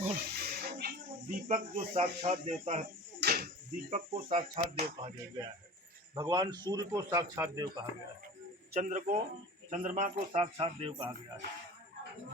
दीपक जो साक्षात देवता है, दीपक को साक्षात देव कहा गया है। भगवान सूर्य को साक्षात देव कहा गया है। चंद्रमा को साक्षात देव कहा गया है।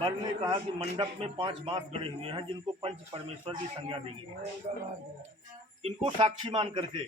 वर ने कहा कि मंडप में 5 बांस गड़े हुए हैं जिनको पंच परमेश्वर की संज्ञा दी गई है। इनको साक्षी मान करके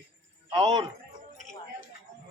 और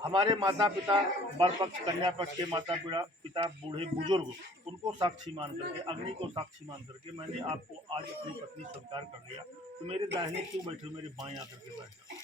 हमारे माता पिता वर पक्ष कन्या पक्ष के माता पिता बूढ़े बुजुर्ग उनको साक्षी मान करके अग्नि को साक्षी मान करके मैंने आपको आज अपनी पत्नी स्वीकार कर लिया। तो मेरे दाहिने क्यों बैठे हो, मेरे बाएं आकर के बैठ जाओ।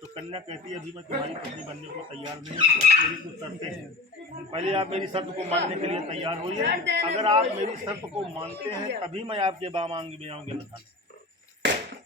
तो कन्या कहती है अभी मैं तुम्हारी पत्नी बनने को तैयार नहीं, मेरी कुछ शर्तें हैं। पहले आप मेरी शर्त को मानने के लिए तैयार होइए। अगर आप मेरी शर्त को मानते हैं तभी मैं आपके वामांग में आऊँगी, अन्यथा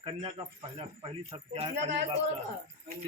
कन्या का पहली शर्त क्या है, पहली बात क्या है?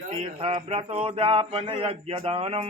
तीर्थ व्रतोद्यापन यज्ञदानम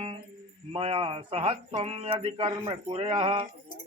मया सहत्वम यदि कर्म कुर्यः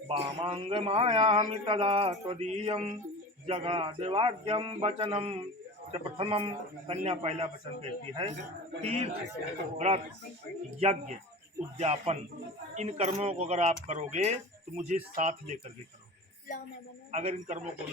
वामांग मायामि तदा त्वदीयं जगाद्वाक्यं वचनम च प्रथमम। कन्या पहला वचन कहती है तीर्थ व्रत यज्ञ उद्यापन इन कर्मों को अगर आप करोगे तो मुझे साथ लेकर के करोगे। अगर इन कर्मों को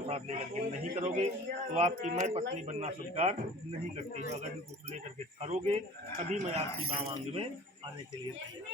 साथ लेकर के नहीं करोगे तो आपकी मैं पत्नी बनना स्वीकार नहीं करती हूँ। अगर इनको लेकर के करोगे तभी मैं आपकी वामांग में आने के लिए तैयार।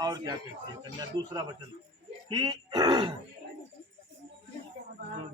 और क्या कहती है कन्या दूसरा वचन कि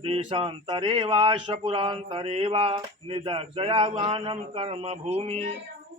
देशांतरे वा स्वपुरांतरे वा निर्दयवानम कर्म भूमि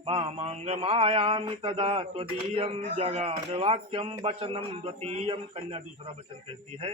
वामांग मायामि तदा त्वदीयं जगाद वाक्यम वचनम द्वितीयम। कन्या दूसरा वचन कहती है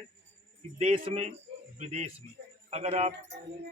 कि देश में विदेश में अगर आप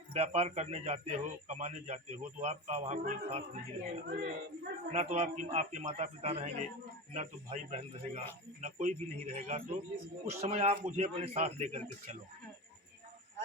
व्यापार करने जाते हो, कमाने जाते हो तो आपका वहाँ कोई साथ नहीं रहेगा। ना तो आपके माता पिता रहेंगे, ना तो भाई बहन रहेगा, ना कोई भी नहीं रहेगा। तो उस समय आप मुझे अपने साथ लेकर के चलो।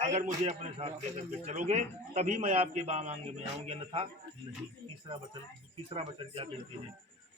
अगर मुझे अपने साथ लेकर के चलोगे तभी मैं आपके वामांग में आऊँगी, अन्यथा नहीं। तीसरा वचन क्या कहती है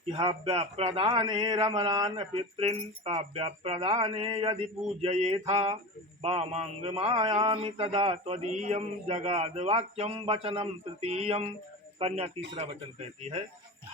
कि हव्य प्रदाने रमणान पितृन काव्य प्रदाने यदि पूजयेथा वामांग मायामि तदा त्वदीयं जगाद वाक्यम वचनम तृतीयम। कन्या तीसरा वचन कहती है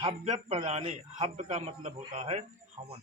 हव्य प्रदाने, हव्य का मतलब होता है हवन।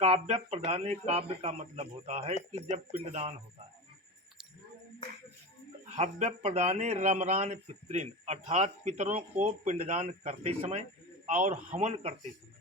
काव्य प्रदाने, काव्य का मतलब होता है कि जब पिंडदान होता है। हव्य प्रदाने रमरान पितृन अर्थात पितरों को पिंडदान करते समय और हवन करते समय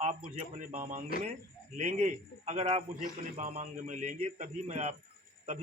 आप मुझे अपने वामांग में लेंगे। अगर आप मुझे अपने वामांग में लेंगे तभी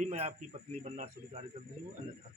मैं आपकी पत्नी बनना स्वीकार करती हूँ, अन्यथा।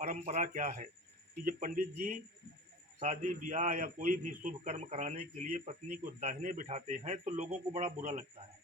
परंपरा क्या है कि जब पंडित जी शादी ब्याह या कोई भी शुभ कर्म कराने के लिए पत्नी को दाहिने बिठाते हैं तो लोगों को बड़ा बुरा लगता है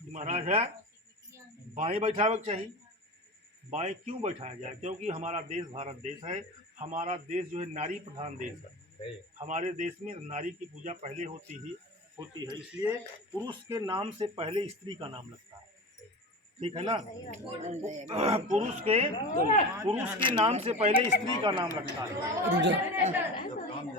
कि महाराज है बाएं बैठावे चाहिए। बाएं क्यों बैठाया जाए? क्योंकि हमारा देश भारत देश है। हमारा देश जो है नारी प्रधान देश है। हमारे देश में नारी की पूजा पहले होती है, इसलिए पुरुष के नाम से पहले स्त्री का नाम लगता है, ठीक है ना। पुरुष के नाम से पहले स्त्री का नाम लगता है।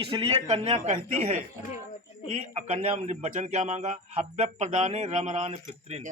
इसलिए कन्या कहती है कि कन्या वचन क्या मांगा, हव्य प्रदाने रमरान पितृन,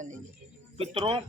पितरों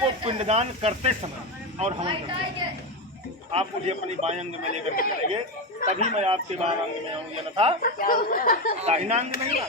को पिंडदान करते समय और हवन करते समय आप मुझे अपनी बाएं अंग में लेकर के चलेंगे तभी मैं आपके बाएं अंग में आऊँगी, अन्यथा दाहिना अंग नहीं मांगा,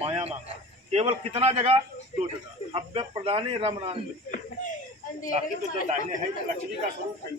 माया मांगा। केवल कितना जगह? 2 जगह। हव्य प्रदाने रमरान पितृन, बाकी तो जो दाहिने है लक्ष्मी का स्वरूप है।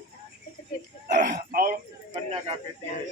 और कन्या का कहते हैं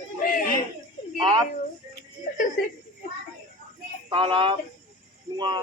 कि आप तालाब, कुआं,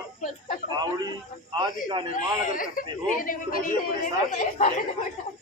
बावड़ी आदि का निर्माण अगर करते हो तो मुझे अपने साथ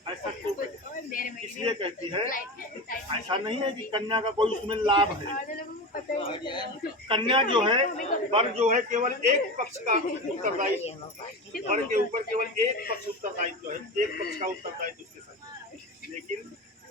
ऐसा क्यों कहते? इसलिए कहती है ऐसा नहीं है कि कन्या का कोई उसमें लाभ है। कन्या जो है, वर जो है केवल एक पक्ष का उत्तरदायित्व, वर के ऊपर केवल एक पक्ष उत्तरदायित्व है, एक पक्ष का उत्तरदायित्व उसके साथ। लेकिन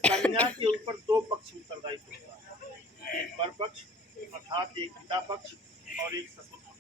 कन्या के ऊपर 2 पक्ष उत्तरदायित्व होता है, एक वर पक्ष अर्थात एक पिता पक्ष और एक ससुर पक्ष।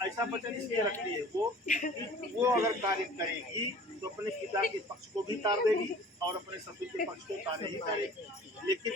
ऐसा वचन इसलिए रखती है वो अगर कार्य करेगी तो अपने पिता के पक्ष को भी तार देगी और अपने ससुर के पक्ष को तारे ही तारेगी। लेकिन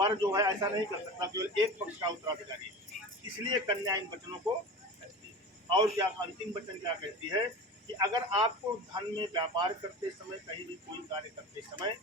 वर जो है ऐसा नहीं कर सकता, केवल एक पक्ष का उत्तराधिकारी। इसलिए कन्या इन वचनों को कहती है। और क्या अंतिम वचन क्या कहती है कि अगर आपको धन में व्यापार करते समय, कहीं भी कोई कार्य करते समय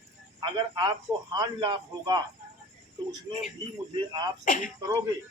अगर आपको हानि लाभ होगा तो उसमें भी मुझे आप सहयोग करोगे,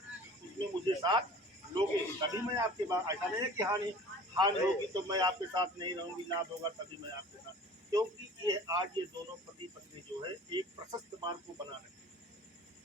उसमें मुझे साथ लोगे, तभी मैं आपके बाद। ऐसा नहीं है कि हानि हानि होगी तो मैं आपके साथ नहीं रहूंगी, लाभ होगा तभी मैं आपके साथ, क्योंकि ये आज ये दोनों पति पत्नी जो है एक प्रशस्त मार्ग को बना रहे हैं।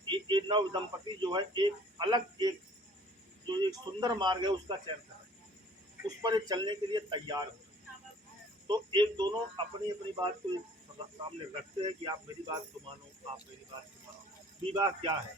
ये नव दंपति जो है एक अलग एक जो एक सुंदर मार्ग है उसका चयन कर रहे हैं, उस पर चलने के लिए तैयार हो। तो एक दोनों अपनी अपनी बात को एक सामने रखते हैं कि आप मेरी बात को मानो, आप मेरी बात को मानो। विवाह क्या है?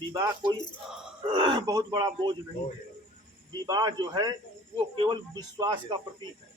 विवाह कोई बहुत बड़ा बोझ नहीं है। विवाह जो है वो केवल विश्वास का प्रतीक है।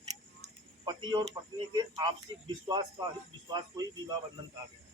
पति और पत्नी के आपसी विश्वास को ही विवाह बंधन कहा गया है।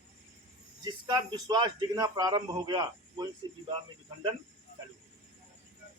जिसका विश्वास डिगना प्रारंभ हो गया वहीं से विवाह में विखंडन चालू हो।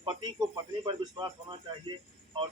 पति को पत्नी पर विश्वास होना चाहिए और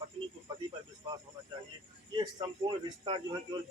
पत्नी को पति पर विश्वास होना चाहिए। ये संपूर्ण रिश्ता जो है केवल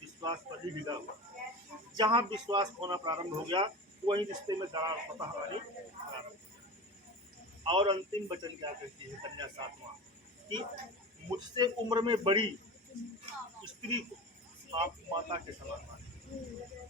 विश्वास पर ही डिगा हुआ। जहाँ विश्वास होना प्रारंभ हो गया वहीं रिश्ते में दरार स्वतः आनी प्रारंभ हो गया। और अंतिम वचन क्या कहती है कन्या 7वां कि मुझसे उम्र में बड़ी स्त्री को आप माता के समान माने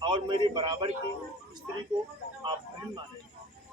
और मेरे बराबर की स्त्री को आप बहन माने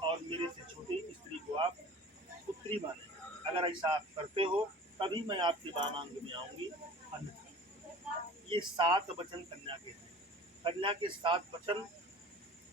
और मेरे से छोटी स्त्री को आप पुत्री माने। अगर ऐसा आप करते हो तभी मैं आपके वामांग में आऊंगी, अन्यथा। ये 7 वचन कन्या के हैं। कन्या के 7 वचन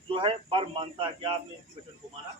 जो है वर मानता है कि आपने इस वचन को माना,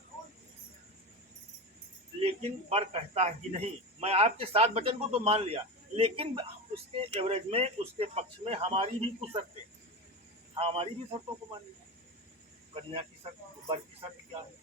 लेकिन वर कहता है कि नहीं, मैं आपके 7 वचन को तो मान लिया, लेकिन उसके एवरेज में उसके पक्ष में हमारी भी कुछ शर्तें, हमारी भी शर्तों को मान लिया। कन्या की शर्त, वर की शर्त क्या है?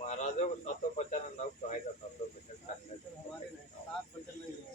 महाराजों को 7 वचन नव कहा जाता है। 7 वचन हमारे 7 वचन नहीं है,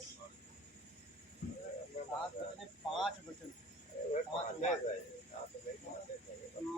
7 वचन 5 वचन।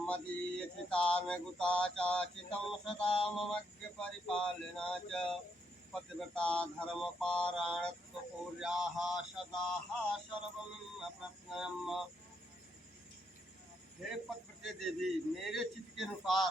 मदीयचिता में गुता चाचितं सदा ममज्ञ परिपालना च पतिव्रता धर्म पारायणत्व पूर्याः सदाः सर्वं प्रश्नयम्। हे पतिव्रते देवी, मेरे चित्त के अनुसार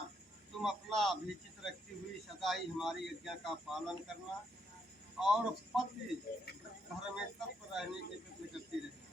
तुम अपना भी चित्त रखती हुई सदा ही हमारी आज्ञा का पालन करना और पति घर में तत्पर रहने के प्रयत्न करती रहना।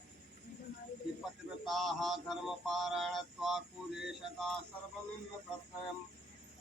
पतिव्रताः धर्म पारायणत्वाकुले सदा सर्वमिव प्रश्नयम्।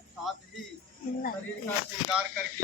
साथ ही शरीर का श्रृंगार करके